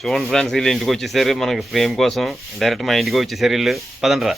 చూడండి ఫ్రెండ్స్, వీళ్ళు ఇంటికి వచ్చేసారు మనకి ఫ్రేమ్ కోసం. డైరెక్ట్ మా ఇంటికి వచ్చేసారు వీళ్ళు. పదండ్రా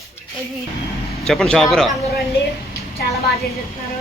చెప్పండి. షాపు రా, చాలా బాగా చేస్తున్నారు.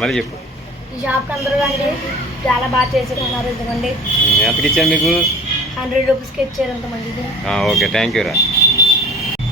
మళ్ళీ చెప్పు. ఈ షాప్ అందరూ అండి చాలా బాగా చేస్తున్నారు. ఇదిగోండి. ఎంతకి ఇచ్చాను మీకు? 100 రూపీస్కి ఇచ్చారు ఎంతమందికి. ఓకే, థ్యాంక్ యూ రా.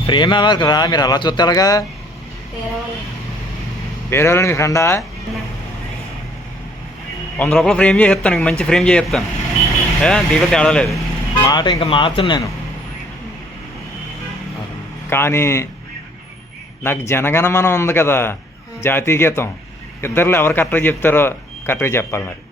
ఫ్రేమ్ ఎవరికి రా, మీరు అలా చూస్తారుగా. వేరే వాళ్ళని మీ ఫ్రెండా? 100 రూపాయలు ఫ్రేమ్ చేస్తాను, మంచి ఫ్రేమ్ చేస్తాను. దీంట్లో తేడా లేదు. మాట ఇంకా మార్చను నేను. కానీ నాకు జనగణమనం ఉంది కదా, జాతీయ గీతం. ఇద్దరులో ఎవరు కరెక్ట్గా చెప్తారో కరెక్ట్గా చెప్పాలి. మరి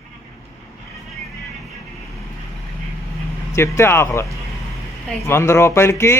చెప్తే ఆఫర్ 100 రూపాయలకి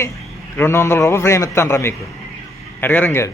200 రూపాయలు ఫ్రేమ్ ఇస్తాను రా మీకు. అడగారం కాదు,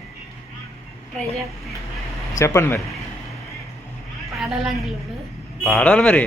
చెప్పండి. మరి పాడాలి మరి.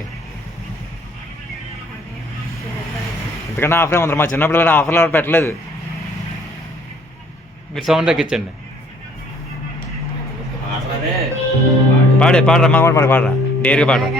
ఎందుకంటే ఆఫర్ ఏముంది, మా చిన్నప్పుడు ఆఫర్లు ఎవరు పెట్టలేదు. మీరు సౌండ్ తగ్గించండి. పాడరా మా కూడా పాడరా, డేరుగా పాడరా.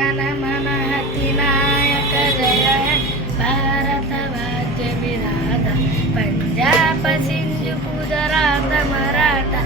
పంజాబ్ సింధు గుజరాత్ మరాఠా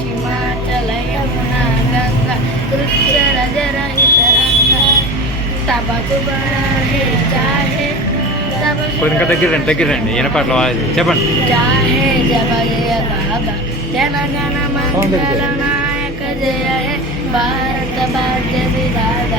హిమాచల యమునా గంగా కృష్ణ రజరహిత ఇప్పుడు ఇంకా దగ్గరండి ఈయన పాటలు చెప్పండి. జయ జయ బాబా జన జన మంగళ నాయక జయ హే భారత భాగ్య విధాత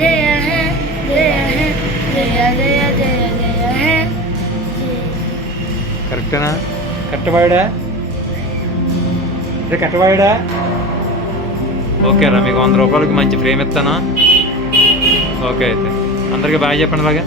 జయ హే జయ హే జయ జయ జయ జయ హే. కరెక్టేనా? కట్టబాయుడా, కట్టబాయుడా. ఓకే రా, మీకు 100 రూపాయలకి మంచి ఫ్రేమ్ ఇస్తాను. ఓకే, అయితే అందరికీ బాగా చెప్పండి. అలాగే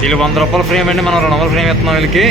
వీళ్ళు 100 రూపాయల ఫ్రేమ్ అండి, మనం 200 ఫ్రేమ్ ఇస్తున్నాం వీళ్ళకి.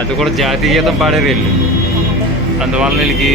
అది కూడా జాతీయ గీతం పాడారు వీళ్ళు. అందువల్ల వీళ్ళకి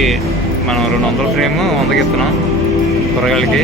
మనం 200 ఫ్రేమ్ 100కి ఇస్తున్నాం కూరగాయలకి.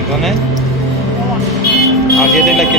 ఎంతనే ఆ చేతి లెక్క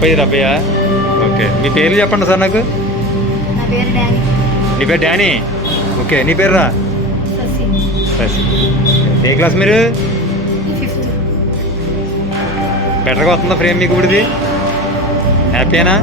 30 ఓకే, మీ పేర్లు చెప్పండి సార్ నాకు. నా పేరు డానీ. నీ పేరు డానీ? ఓకే, నీ పేరు రా? శశి. ఏ క్లాస్ మీరు? బెటర్గా వస్తుందా ఫ్రేమ్ మీకు? ఇప్పుడు హ్యాపీనా?